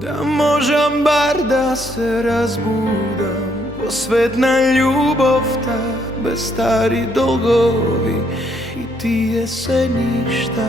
Da možem bar da se razbudam, posvetna ljubov ta, bez stari dolgovi i ti jeseništa,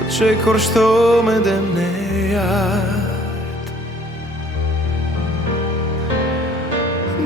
očekor što me demnejat.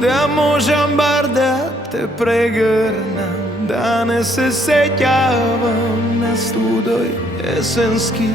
Da možem bar da te pregrnam, da ne se sećavam na studoj jesenski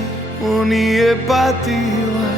nije patila,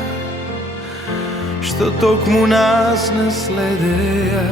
što tok mu nas ne sledeja.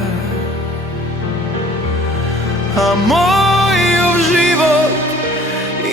A moj život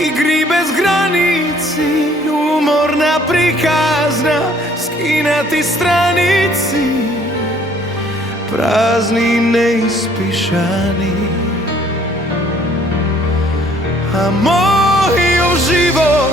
igri bez granici, umorna prikazna, skinati stranici, prazni neispišani. A moj život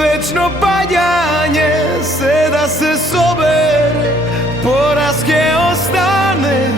večno padjanje, se da se sobere, poraske ostane,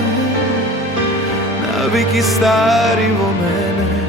naviki stari vo mene,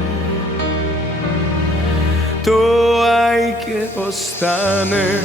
to ajke ostane.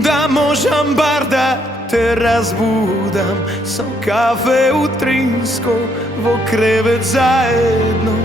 Da možem bar da te razbudam, sa kafe u Trinsko, vo krevet zajedno,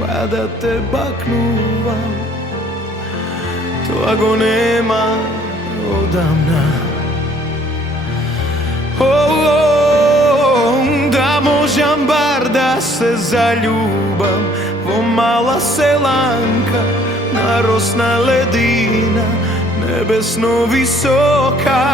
pa da te baknuvam, to ako nema odavna. Da možem bar da se zaljubam, vo mala selanka, narosna ledina, nebesno visoka,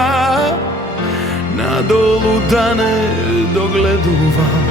na dolu da ne dogleduvam.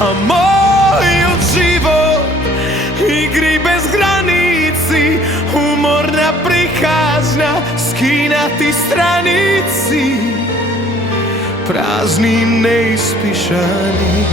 A moj život igri bez granici, umorna prikazna, skinati stranici, prazni neispišani.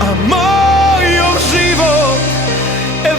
A moj život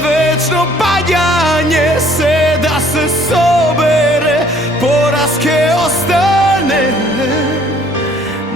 večno padjanje, se da se sobere, poraske ostane,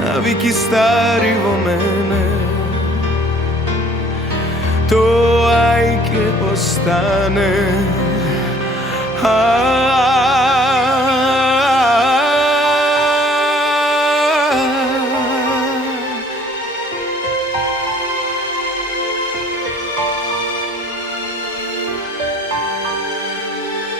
naviki stari vo mene, to ajke ostane.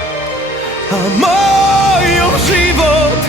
A moj život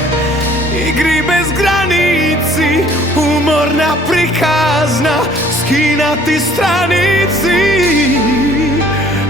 igri bez granici, umorna prikazna, skinati stranici,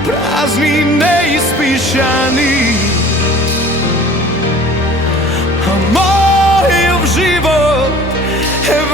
prazni neispišani. A moj život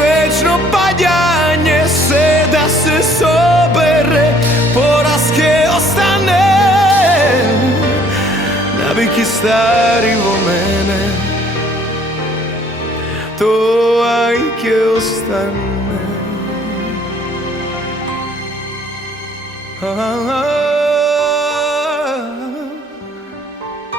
večno padjanje, se da se sobere, poraske ostane, naviki stari vo mene, to ajke ostane.